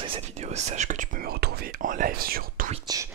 commencer cette vidéo, sache que tu peux me retrouver en live sur Twitch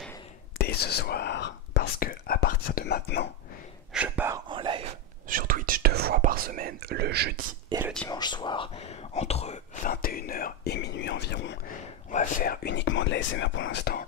dès ce soir. Parce que à partir de maintenant, je pars en live sur Twitch 2 fois par semaine, le jeudi et le dimanche soir, entre 21 h et minuit environ. On va faire uniquement de la l'ASMR pour l'instant.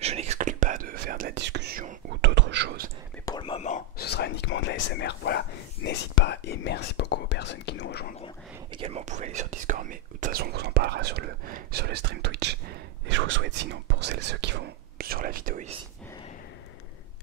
Je n'exclus pas de faire de la discussion ou d'autres choses, mais pour le moment, ce sera uniquement de la l'ASMR. Voilà, n'hésite pas et merci beaucoup aux personnes qui nous rejoindront. Également, vous pouvez aller sur Discord, mais de toute façon, on vous en parlera sur le stream Twitch. Et je vous souhaite sinon, pour celles et ceux qui vont sur la vidéo ici,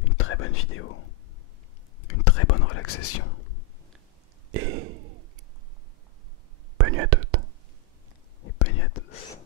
une très bonne vidéo, une très bonne relaxation et bonne nuit à toutes et bonne nuit à tous.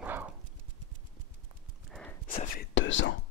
Waouh. Ça fait 2 ans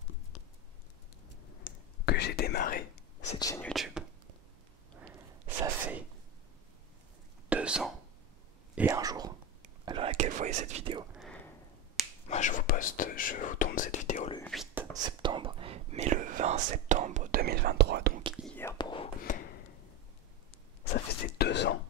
que j'ai démarré cette chaîne YouTube. Ça fait 2 ans et un jour à l'heure à laquelle vous voyez cette vidéo. Moi je vous tourne cette vidéo le 8 septembre, mais le 20 septembre 2023, donc hier pour vous. Ça faisait 2 ans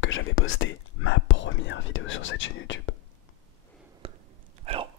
que j'avais posté ma première vidéo sur cette chaîne YouTube. Alors,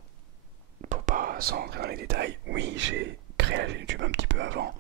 pour pas s'en rentrer dans les détails, oui, j'ai créé la chaîne YouTube un petit peu avant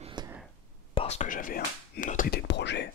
parce que j'avais une autre idée de projet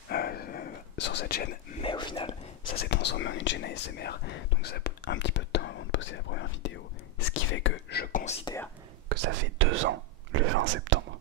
sur cette chaîne, mais au final, ça s'est transformé en une chaîne ASMR, donc ça a pris un petit peu de temps avant de poster la première vidéo, ce qui fait que je considère que ça fait 2 ans le 20 septembre.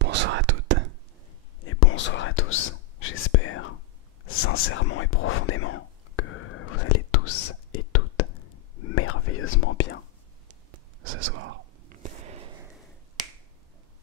Bonsoir à toutes et bonsoir à tous, j'espère sincèrement et profondément que vous allez tous et toutes merveilleusement bien ce soir.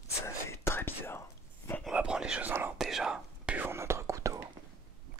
Ça fait très bizarre. Bon, on va prendre les choses en l'ordre déjà. Buvons notre couteau,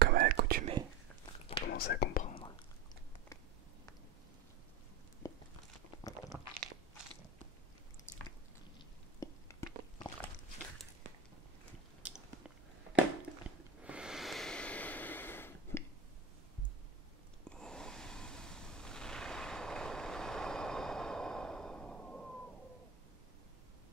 comme à l'accoutumée. Commencez à comprendre.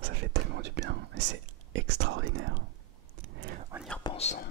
Ça fait tellement du bien et c'est extraordinaire. En y repensant,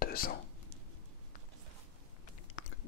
2 ans.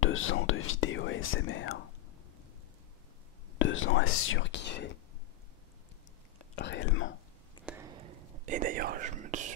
2 ans de vidéos ASMR. 2 ans à surkiffer. Réellement. Et d'ailleurs,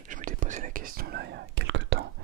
je m'étais posé la question là il y a quelques temps.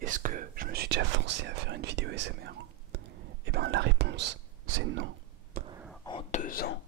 Est-ce que je me suis déjà forcé à faire une vidéo ASMR? Et bien la réponse, c'est non. En 2 ans,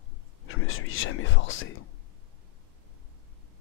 je me suis jamais forcé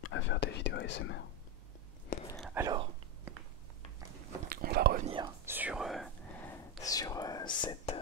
à faire des vidéos ASMR. Alors, on va revenir sur cette...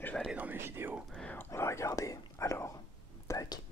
je vais aller dans mes vidéos, on va regarder. Alors, tac.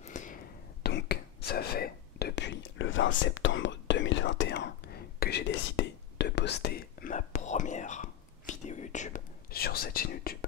Donc, ça fait depuis le 20 septembre 2021 que j'ai décidé de poster ma première vidéo YouTube sur cette chaîne YouTube.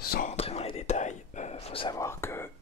Sans rentrer dans les détails, faut savoir que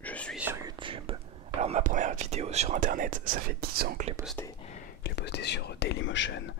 je suis sur YouTube. Alors ma première vidéo sur internet, ça fait 10 ans que je l'ai postée. Je l'ai postée sur Dailymotion.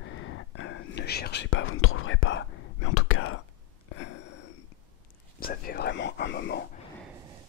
Ne cherchez pas, vous ne trouverez pas. Mais en tout cas, ça fait vraiment un moment,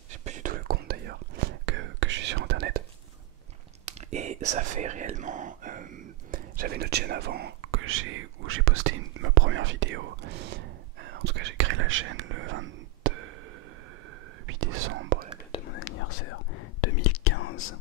j'ai plus du tout le compte d'ailleurs, que je suis sur internet. Et ça fait réellement... j'avais une autre chaîne avant où j'ai posté ma première vidéo. En tout cas, j'ai créé la chaîne le 28 décembre, la date de mon anniversaire, 2015.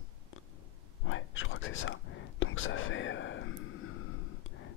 Ouais, je crois que c'est ça. Donc ça fait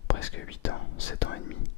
presque 8 ans, 7 ans et demi.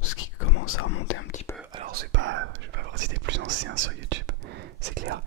Ce qui commence à remonter un petit peu. Alors c'est pas... je vais pas voir si t'es plus ancien sur YouTube, c'est clair.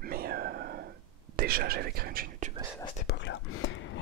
Mais déjà j'avais créé une chaîne YouTube à cette époque-là.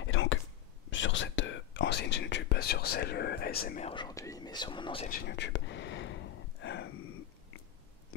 Et donc sur cette ancienne chaîne YouTube, pas sur celle ASMR aujourd'hui, mais sur mon ancienne chaîne YouTube,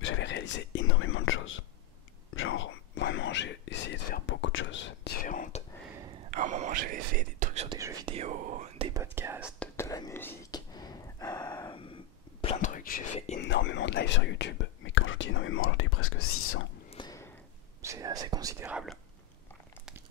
j'avais réalisé énormément de choses. Genre, vraiment, j'ai essayé de faire beaucoup de choses différentes. À un moment, j'avais fait des trucs sur des jeux vidéo, des podcasts, de la musique, plein de trucs. J'ai fait énormément de live sur YouTube, mais quand je vous dis énormément, j'en ai presque 600. C'est assez considérable.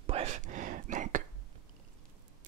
Bref, donc,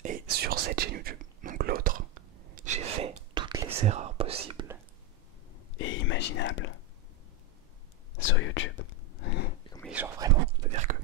et sur cette chaîne YouTube. Donc l'autre, j'ai fait toutes les erreurs possibles et imaginables sur YouTube. Mais genre vraiment, c'est-à-dire que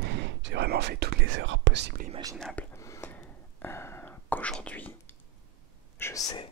j'ai vraiment fait toutes les erreurs possibles et imaginables. Qu'aujourd'hui, je sais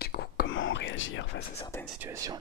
du coup comment réagir face à certaines situations.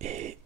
Et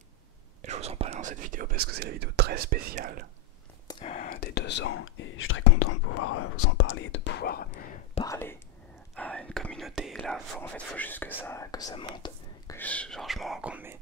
je vous en parle dans cette vidéo parce que c'est la vidéo très spéciale des 2 ans. Et je suis très content de pouvoir vous en parler, de pouvoir parler à une communauté. Là, en fait, il faut juste que ça monte. Que genre, je me rends compte, mais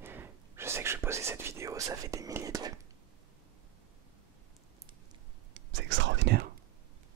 je sais que je vais poser cette vidéo, ça fait des milliers de vues. C'est extraordinaire.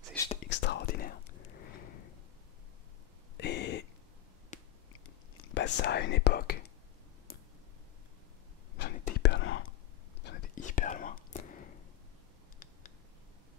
C'est juste extraordinaire. Et bah ça à une époque, j'en étais hyper loin. J'en étais hyper loin.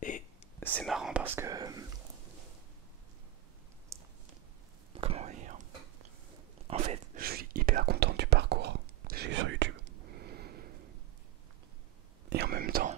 Et c'est marrant parce que... Comment dire? En fait, je suis hyper content du parcours que j'ai eu sur YouTube. Et en même temps,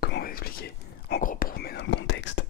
comment vous expliquer? En gros, pour vous mettre dans le contexte,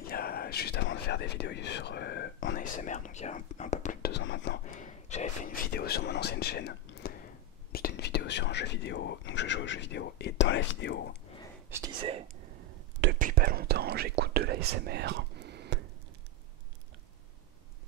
il y a juste avant de faire des vidéos en ASMR, donc il y a un peu plus de 2 ans maintenant, j'avais fait une vidéo sur mon ancienne chaîne. C'était une vidéo sur un jeu vidéo, donc je joue aux jeux vidéo, et dans la vidéo, je disais, depuis pas longtemps, j'écoute de l'ASMR.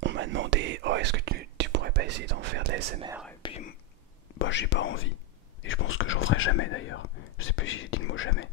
On m'a demandé, oh est-ce que tu pourrais pas essayer d'en faire de l'ASMR? Et puis, bah j'ai pas envie. Et je pense que j'en ferai jamais d'ailleurs. Je sais plus si j'ai dit le mot jamais.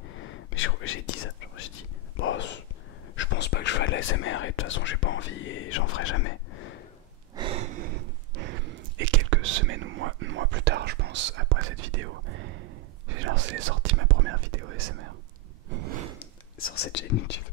Mais j'ai dit ça. J'ai dit, bah je pense pas que je fasse de l'ASMR et de toute façon j'ai pas envie et j'en ferai jamais. Et quelques semaines ou mois plus tard, je pense, après cette vidéo, j'ai sorti ma première vidéo ASMR sur cette chaîne YouTube.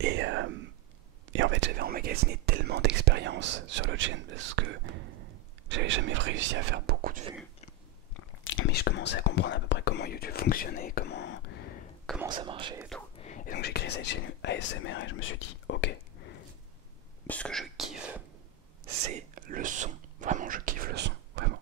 Et en fait, j'avais emmagasiné tellement d'expériences sur l'autre chaîne parce que j'avais jamais réussi à faire beaucoup de vues. Mais je commençais à comprendre à peu près comment YouTube fonctionnait, comment ça marchait et tout. Et donc j'ai créé cette chaîne ASMR et je me suis dit, ok, ce que je kiffe, c'est le son. Vraiment, je kiffe le son, vraiment.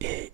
Et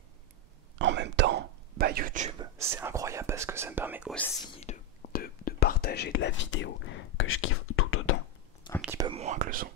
en même temps, bah YouTube, c'est incroyable parce que ça me permet aussi de partager de la vidéo que je kiffe tout autant. Un petit peu moins que le son.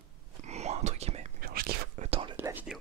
Moins entre guillemets, genre je kiffe autant la vidéo.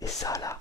Et ça là,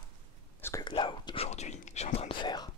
parce que là aujourd'hui, je suis en train de faire,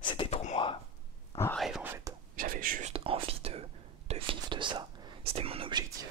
c'était pour moi un rêve en fait. J'avais juste envie de vivre de ça. C'était mon objectif.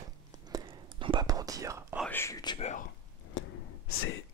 Non pas pour dire, oh je suis youtubeur. C'est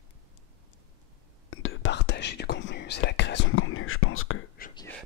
de partager du contenu. C'est la création de contenu, je pense que je kiffe.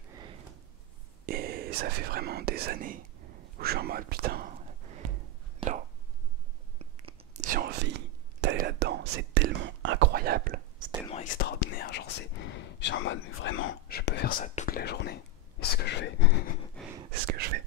Et ça fait vraiment des années où je suis en mode putain, là, j'ai envie d'aller là-dedans. C'est tellement incroyable. C'est tellement extraordinaire. Genre j'ai en mode mais vraiment, je peux faire ça toute la journée. Et ce que je fais. C'est ce que je fais.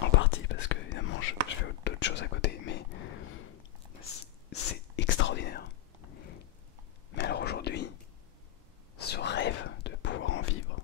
En partie parce que évidemment je fais d'autres choses à côté. Mais c'est extraordinaire. Mais alors aujourd'hui, ce rêve de pouvoir en vivre,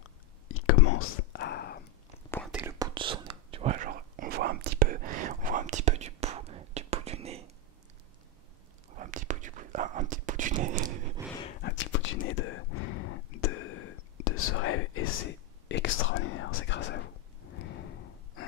il commence à pointer le bout de son nez. Tu vois, genre on voit un petit peu du bout du nez. On voit un petit bout du bout, un petit bout du nez, un petit bout du nez de ce rêve et c'est extraordinaire. C'est grâce à vous,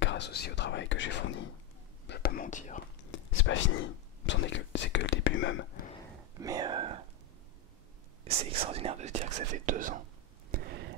grâce aussi au travail que j'ai fourni. Je vais pas mentir, c'est pas fini. C'est que le début même. Mais c'est extraordinaire de se dire que ça fait 2 ans.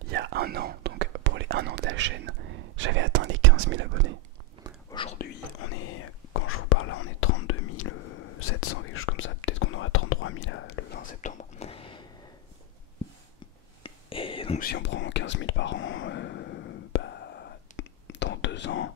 Il y a 1 an, donc pour les 1 an de la chaîne, j'avais atteint les 15 000 abonnés. Aujourd'hui, quand je vous parle là, on est 32 700, quelque chose comme ça. Peut-être qu'on aura 33 000 le 20 septembre. Et donc si on prend 15 000 par an, bah, dans 2 ans,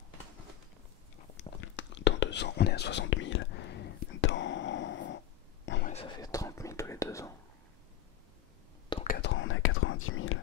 on est à 60 000. Ouais, ça fait 30 000 tous les 2 ans. Dans 4 ans, on est à 90 000. Donc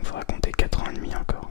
il faudra compter 4 ans et demi encore.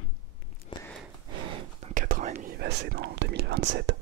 Donc 4 ans et demi, bah, c'est dans 2027.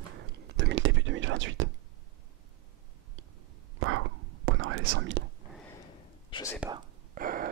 Début 2028. Waouh, qu'on aurait les 100 000. Je sais pas.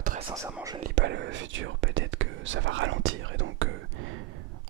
Très sincèrement, je ne lis pas le futur. Peut-être que ça va ralentir et donc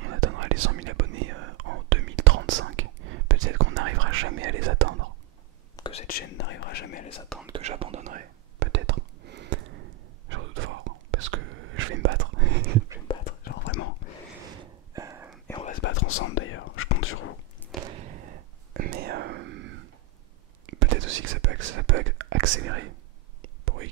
on atteindra les 100 000 abonnés en 2035. Peut-être qu'on n'arrivera jamais à les atteindre. Que cette chaîne n'arrivera jamais à les atteindre, que j'abandonnerai. Peut-être. J'en doute fort. Parce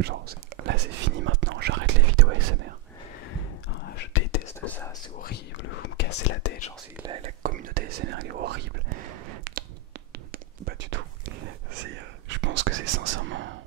Genre, là c'est fini maintenant, j'arrête les vidéos ASMR. Ah, je déteste ça, c'est horrible, vous me cassez la tête, genre la communauté ASMR elle est horrible. Pas du tout. Je pense que c'est sincèrement,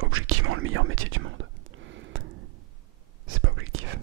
objectivement le meilleur métier du monde. C'est pas objectif.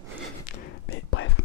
Mais bref.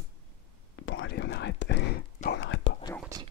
Bon allez on arrête. Non on n'arrête pas, allez on continue.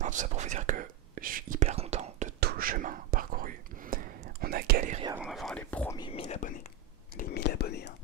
Non tout ça pour vous dire que je suis hyper content de tout le chemin parcouru. On a galéré avant d'avoir les premiers 1000 abonnés. Les 1000 abonnés hein.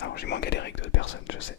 Alors j'ai moins galéré que d'autres personnes je sais.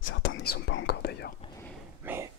Certains n'y sont pas encore d'ailleurs. Mais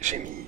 j'ai mis...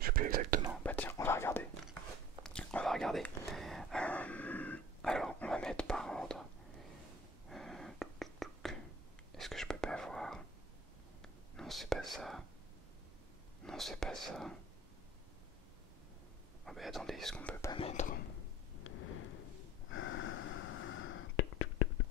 Je sais plus exactement. Bah tiens on va regarder. On va regarder. Alors on va mettre par ordre. Est-ce que je peux pas voir? Non c'est pas ça. Non c'est pas ça. Oh bah attendez, est-ce qu'on peut pas mettre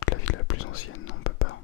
la ville la plus ancienne? Non on peut pas.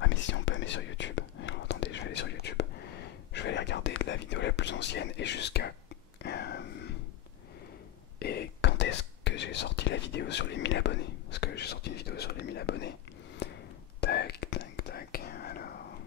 Ah mais si on peut aller sur YouTube. Alors attendez, je vais aller sur YouTube. Je vais aller regarder la vidéo la plus ancienne et jusqu'à... Et quand est-ce que j'ai sorti la vidéo sur les 1000 abonnés? Parce que j'ai sorti une vidéo sur les 1000 abonnés. Tac, tac, tac. Alors...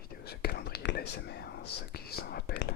Vidéo sur le calendrier de la SMR, ceux qui s'en rappellent.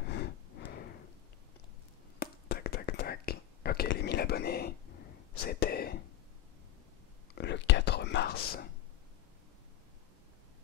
Tac, tac, tac. Ok, les 1000 abonnés, c'était le 4 mars.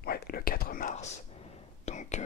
Ouais, le 4 mars. Donc,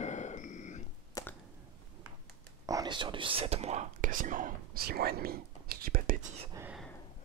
on est sur du 7 mois, quasiment. 6 mois et demi, si je dis pas de bêtises.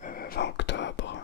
20 octobre,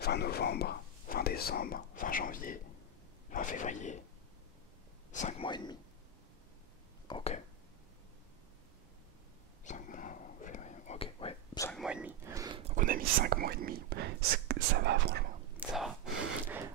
20 novembre, 20 décembre, 20 janvier, 20 février. 5 mois et demi. Ok. 5 mois, février. Ok, ouais, 5 mois et demi. Donc on a mis 5 mois et demi. Ça va, franchement. Ça va.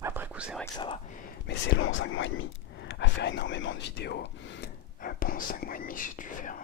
Après coup, c'est vrai que ça va. Mais c'est long, 5 mois et demi. À faire énormément de vidéos. Pendant 5 mois et demi, j'ai dû faire.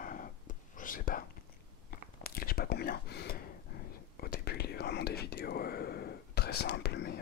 Je sais pas. Je sais pas combien. Au début, il y a vraiment des vidéos très simples, mais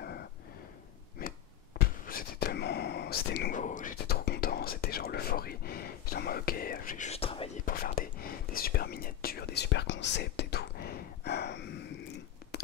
c'était tellement... C'était nouveau, j'étais trop content, c'était genre l'euphorie. J'étais en mode ok, j'ai juste travaillé pour faire des super miniatures, des super concepts et tout.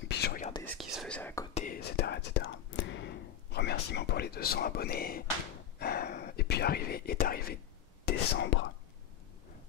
Et puis je regardais ce qui se faisait à côté, etc. etc. Remerciements pour les 200 abonnés. Et puis est arrivé décembre,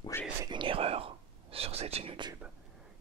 où j'ai fait une erreur sur cette chaîne YouTube,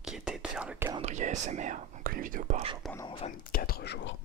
qui était de faire le calendrier ASMR, donc une vidéo par jour pendant 24 jours.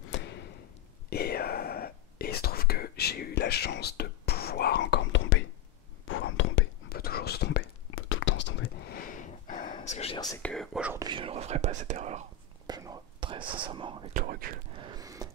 Et il se trouve que j'ai eu la chance de pouvoir encore me tromper. On peut toujours se tromper, on peut tout le temps se tromper. Ce que je veux dire, c'est qu'aujourd'hui, je ne referai pas cette erreur. Très sincèrement, avec le recul,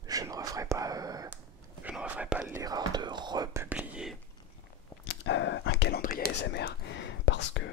je ne referai pas l'erreur de republier un calendrier ASMR parce que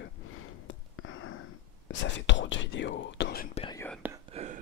ça fait trop de vidéos dans une période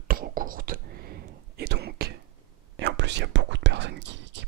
trop courte. Et donc, et en plus, il y a beaucoup de personnes qui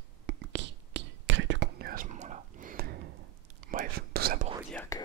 créent du contenu à ce moment-là. Bref, tout ça pour vous dire que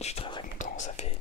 je suis très très content. Ça fait.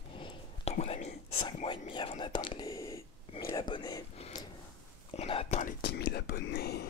Donc, on a mis 5 mois et demi avant d'atteindre les 1000 abonnés. On a atteint les 10 000 abonnés.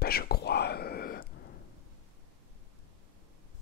Bah, je crois.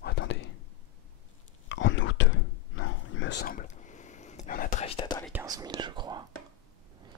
Attendez. En août. Non, il me semble. Et on a très vite atteint les 15 000, je crois.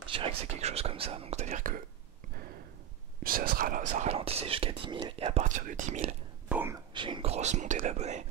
Je dirais que c'est quelque chose comme ça. Donc, c'est-à-dire que ça ralentissait jusqu'à 10 000. Et à partir de 10 000, boum, j'ai une grosse montée d'abonnés.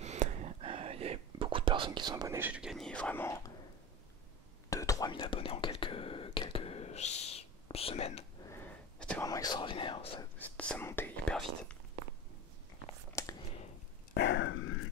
Il y avait beaucoup de personnes qui sont abonnées. J'ai dû gagner vraiment 2-3 000 abonnés en quelques semaines. C'était vraiment extraordinaire. Ça montait hyper vite.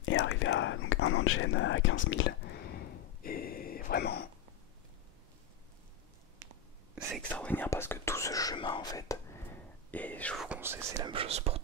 Et arrivé à donc, un an de chaîne à 15 000. Et vraiment, c'est extraordinaire parce que tout ce chemin en fait, et je vous conseille, c'est la même chose pour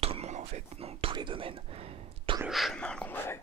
tout le monde en fait, dans tous les domaines. Tout le chemin qu'on fait,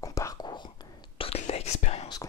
qu'on parcourt, toute l'expérience qu'on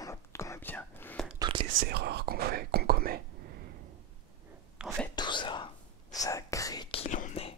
obtient, toutes les erreurs qu'on fait, qu'on commet. En fait, tout ça, ça crée qui l'on est.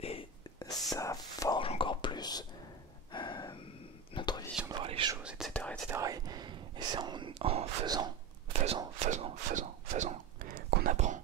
Et ça forge encore plus notre vision de voir les choses, etc. etc. Et c'est en faisant qu'on apprend.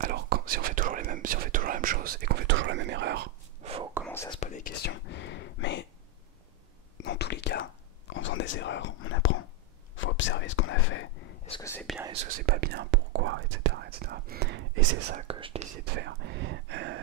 Alors si on fait toujours la même chose et qu'on fait toujours la même erreur, faut commencer à se poser des questions. Mais dans tous les des erreurs, on apprend. Faut observer ce qu'on a fait. Est-ce que c'est bien, est-ce que c'est pas bien, pourquoi, etc. etc. Et c'est ça que je décide de faire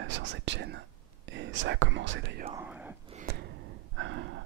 sur cette chaîne. Et ça a commencé d'ailleurs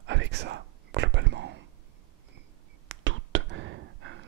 avec ça, globalement.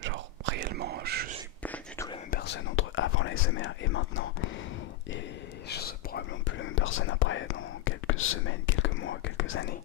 Genre réellement, je suis plus du tout la même personne entre avant la SMR et maintenant. Et je serai probablement plus la même personne après, dans quelques semaines, quelques mois, quelques années.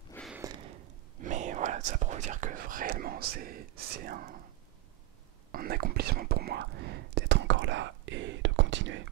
Mais voilà, ça pour vous dire que réellement c'est un accomplissement pour moi d'être encore là et de continuer.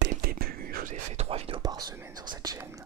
Dès le début, je vous ai fait 3 vidéos par semaine sur cette chaîne.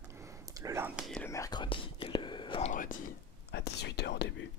Le lundi, le mercredi et le vendredi à 18 h au début.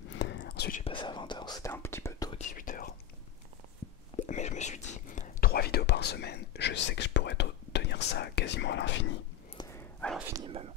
Ensuite j'ai passé à 20 h, c'était un petit peu tôt, 18 h. Mais je me suis dit, 3 vidéos par semaine, je sais que je pourrais tenir ça quasiment à l'infini même.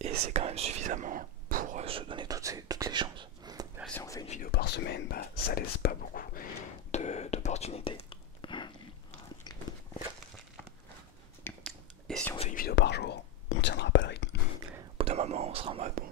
Et c'est quand même suffisamment pour se donner toutes les chances. Si on fait une vidéo par semaine, bah, ça laisse pas beaucoup d'opportunités. Et si on fait une vidéo par jour, on tiendra pas le rythme. Au bout d'un moment, on sera en mode bon,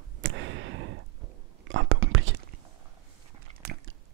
un peu compliqué.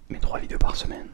Mais 3 vidéos par semaine,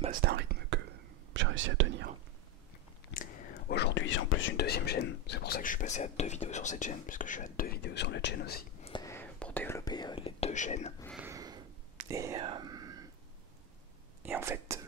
bah, c'était un rythme que j'ai réussi à tenir. Aujourd'hui, j'ai en plus une deuxième chaîne. C'est pour ça que je suis passé à 2 vidéos sur cette chaîne, puisque je suis à 2 vidéos sur la chaîne aussi, pour développer les 2 chaînes. Et en fait,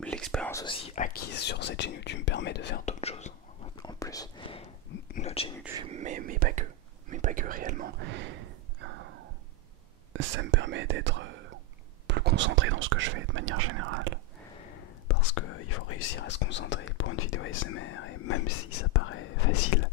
l'expérience aussi acquise sur cette chaîne YouTube me permet de faire d'autres choses. En plus, notre chaîne YouTube, mais pas que réellement, ça me permet d'être plus concentré dans ce que je fais de manière générale. Parce qu'il faut réussir à se concentrer pour une vidéo ASMR, et même si ça paraît facile,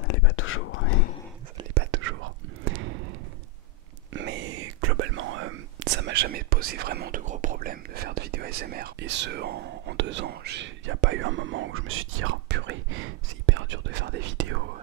ça ne l'est pas toujours. Ça ne l'est pas toujours. Mais globalement, ça m'a jamais posé vraiment de gros problèmes de faire de vidéos ASMR. Et ce, en 2 ans, il n'y a pas eu un moment où je me suis dit, oh, purée, c'est hyper dur de faire des vidéos.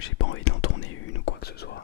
J'ai pas envie d'en tourner une ou quoi que ce soit.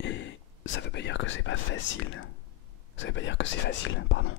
Et ça veut pas dire que c'est pas facile. Ça veut pas dire que c'est facile, pardon.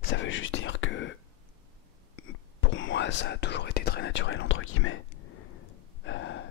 Ça veut juste dire que pour moi, ça a toujours été très naturel, entre guillemets.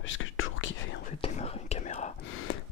Puisque j'ai toujours kiffé en fait démarrer une caméra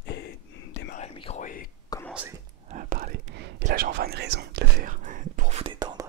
et démarrer le micro et commencer à parler. Et là j'ai enfin une raison de le faire pour vous détendre.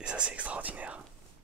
Et ça c'est extraordinaire.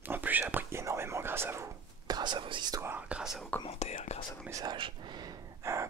En plus j'ai appris énormément grâce à vous, grâce à vos histoires, grâce à vos commentaires, grâce à vos messages,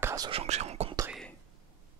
grâce aux gens que j'ai rencontrés,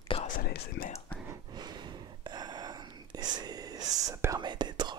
grâce à la SMR. Et ça permet d'être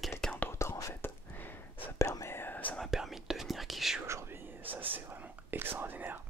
quelqu'un d'autre en fait. Ça m'a permis de devenir qui je suis aujourd'hui. Et ça c'est vraiment extraordinaire.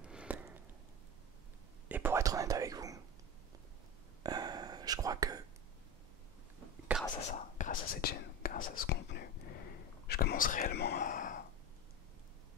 Et pour être honnête avec vous, je crois que grâce à ça, grâce à cette chaîne, grâce à ce contenu, je commence réellement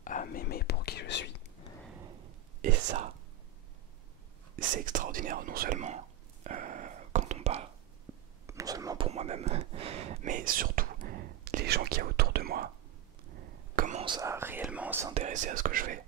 à m'aimer pour qui je suis. Et ça, c'est extraordinaire, non seulement quand on parle, non seulement pour moi-même, mais surtout les gens qui y a autour de moi commencent à réellement s'intéresser à ce que je fais.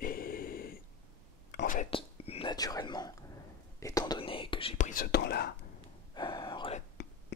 Et en fait, naturellement, étant donné que j'ai pris ce temps-là,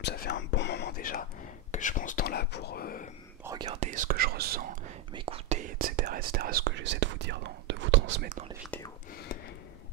ça fait un bon moment déjà que je prends ce temps-là pour regarder ce que je ressens, m'écouter, etc., etc., ce que j'essaie de vous dire, de vous transmettre dans les vidéos,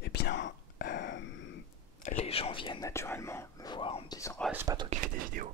et bien, les gens viennent naturellement me voir en me disant « Ah, c'est pas toi qui fais des vidéos ».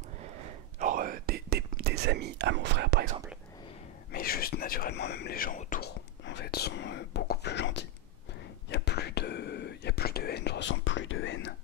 Alors, des amis à mon frère par exemple, mais juste naturellement, même les gens autour, en fait, sont beaucoup plus gentils. Il n'y a plus de haine, je ressens plus de haine.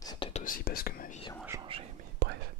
C'est peut-être aussi parce que ma vision a changé, mais bref.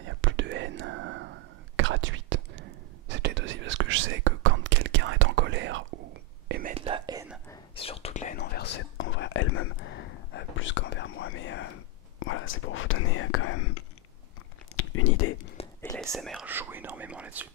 Il n'y a plus de haine gratuite. C'est peut-être aussi parce que je sais que quand quelqu'un est en colère ou émet de la haine, c'est surtout de la haine envers elle-même, plus qu'envers moi. Mais voilà, c'est pour vous donner quand même une idée. Et la SMR joue énormément là-dessus.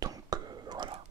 Donc voilà.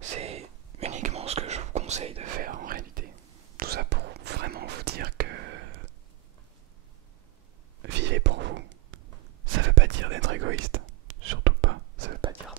C'est uniquement ce que je vous conseille de faire en réalité. Tout ça pour vraiment vous dire que vivez pour vous. Ça veut pas dire d'être égoïste, surtout pas. Ça veut pas dire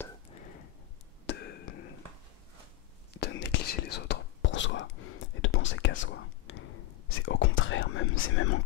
de négliger les autres pour soi et de penser qu'à soi. C'est au contraire même, c'est même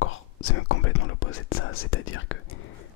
complètement l'opposé de ça. C'est-à-dire que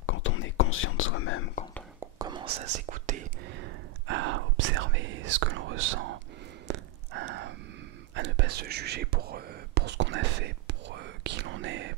quand on est conscient conscient de soi-même, quand on commence à s'écouter, à observer ce que l'on ressent, à ne pas se juger pour ce qu'on a fait, pour qui l'on est,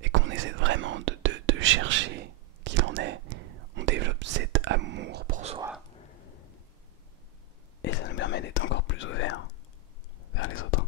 et qu'on essaie vraiment de chercher qui l'on est, on développe cet amour pour soi. Et ça nous permet d'être encore plus ouvert vers les autres.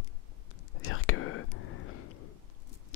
C'est-à-dire que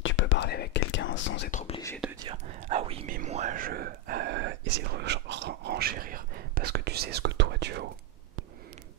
tu peux parler avec quelqu'un sans être obligé de dire ah oui mais moi je essayer de renchérir parce que tu sais ce que toi tu vaux,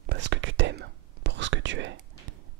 parce que tu t'aimes pour ce que tu es.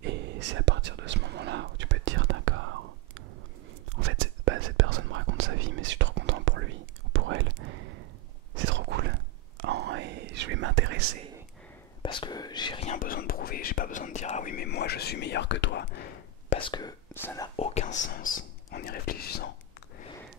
Et c'est à partir de ce moment-là où tu peux te dire d'accord, en fait cette personne me raconte sa vie mais je suis trop content pour lui ou pour elle, c'est trop cool. Oh, et je vais m'intéresser parce que j'ai rien besoin de prouver, j'ai pas besoin de dire ah oui mais moi je suis meilleur que toi, parce que ça n'a aucun sens en y réfléchissant.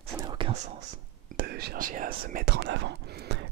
Ça n'a aucun sens de chercher à se mettre en avant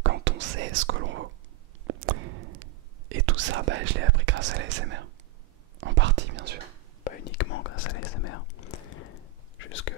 quand on sait ce que l'on vaut. Et tout ça, je l'ai appris grâce à l'ASMR. En partie bien sûr, pas uniquement grâce à l'ASMR. Juste que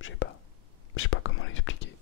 je sais pas comment l'expliquer.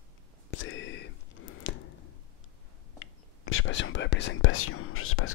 Je sais pas si on peut appeler ça une passion, je sais pas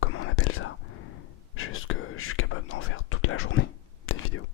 comment on appelle ça. Juste que je suis capable d'en faire toute la journée, des vidéos.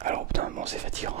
Alors au bout d'un moment c'est fatigant.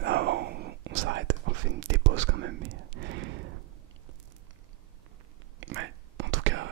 Là, on s'arrête, on fait des pauses quand même. Mais... ouais, en tout cas,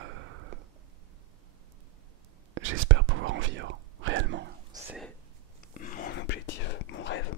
j'espère pouvoir en vivre réellement. C'est mon objectif, mon rêve.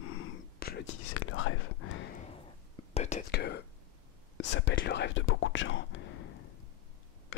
Je le dis, c'est le rêve. Peut-être que ça peut être le rêve de beaucoup de gens.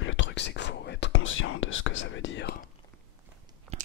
Le truc c'est qu'il faut être conscient de ce que ça veut dire.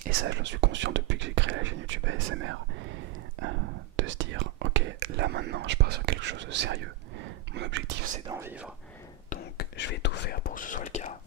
Et ça j'en suis conscient depuis que j'ai créé la chaîne YouTube ASMR. De se dire ok là maintenant je pars sur quelque chose de sérieux. Mon objectif c'est d'en vivre. Donc je vais tout faire pour que ce soit le cas.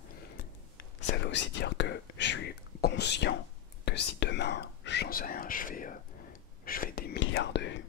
Ça veut aussi dire que je suis conscient que si demain, j'en sais rien, je fais des milliards de vues,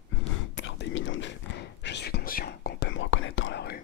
genre des millions de vues, je suis conscient qu'on peut me reconnaître dans la rue.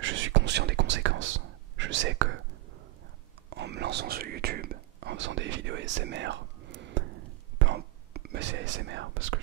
Je suis conscient des conséquences. Je sais que en me lançant sur YouTube, en faisant des vidéos ASMR, c'est ASMR parce que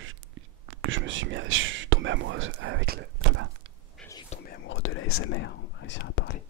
je me suis mis je suis tombé amoureux avec je suis tombé amoureux de l'ASMR, on va réussir à parler.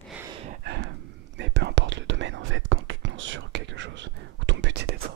Mais peu importe le domaine en fait, quand tu te lances sur quelque chose où ton but c'est d'être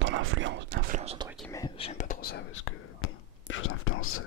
dans l'influence entre guillemets, j'aime pas trop ça parce que bon, je vous influence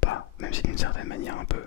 pas, même si d'une certaine manière un peu,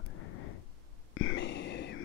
mais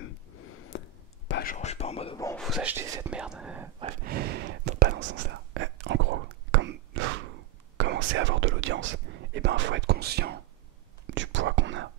genre je suis pas en mode bon vous achetez cette merde, bref, non, pas dans ce sens là. En gros, quand vous commencez à avoir de l'audience, et faut être conscient du poids qu'on a,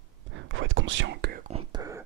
faut être conscient qu'on peut,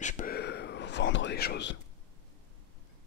je peux vendre des choses,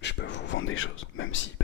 je peux vous vendre des choses, même si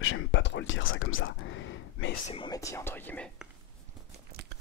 j'aime pas trop le dire ça comme ça, mais c'est mon métier entre guillemets.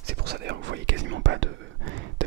C'est pour ça d'ailleurs que vous voyez quasiment pas de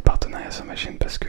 partenariat sur ma chaîne, parce que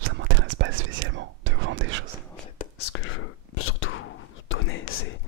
ça m'intéresse pas spécialement de vous vendre des choses. En fait, ce que je veux surtout vous donner, c'est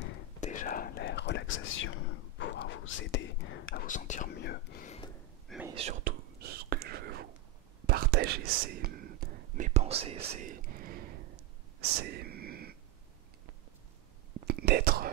déjà la relaxation, pouvoir vous aider à vous sentir mieux, mais surtout ce que je veux vous partager, c'est mes pensées, c'est d'être,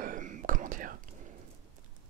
comment dire,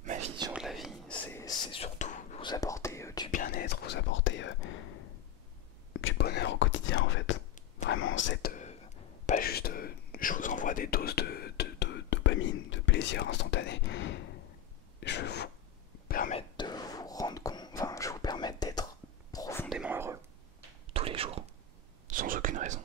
ma vision de la vie, c'est surtout vous apporter du bien-être, vous apporter du bonheur au quotidien en fait. Vraiment pas juste je vous envoie des doses de dopamine, de plaisir instantané. Je veux vous permettre de vous rendre compte, je veux vous permettre d'être profondément heureux tous les jours, sans aucune raison.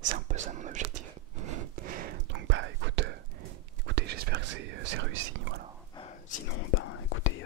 C'est un peu ça mon objectif. Donc écoutez, j'espère que c'est réussi, voilà. Sinon, écoutez,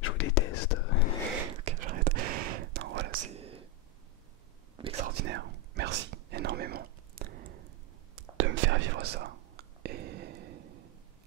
je vous déteste. Ok, j'arrête. Non, voilà, c'est extraordinaire. Merci énormément de me faire vivre ça. Et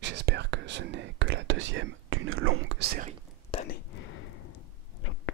j'espère que ce n'est que la deuxième d'une longue série d'années.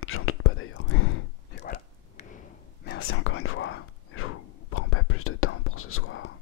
J'en doute pas d'ailleurs. Et voilà. Merci encore une fois. Je vous prends pas plus de temps pour ce soir.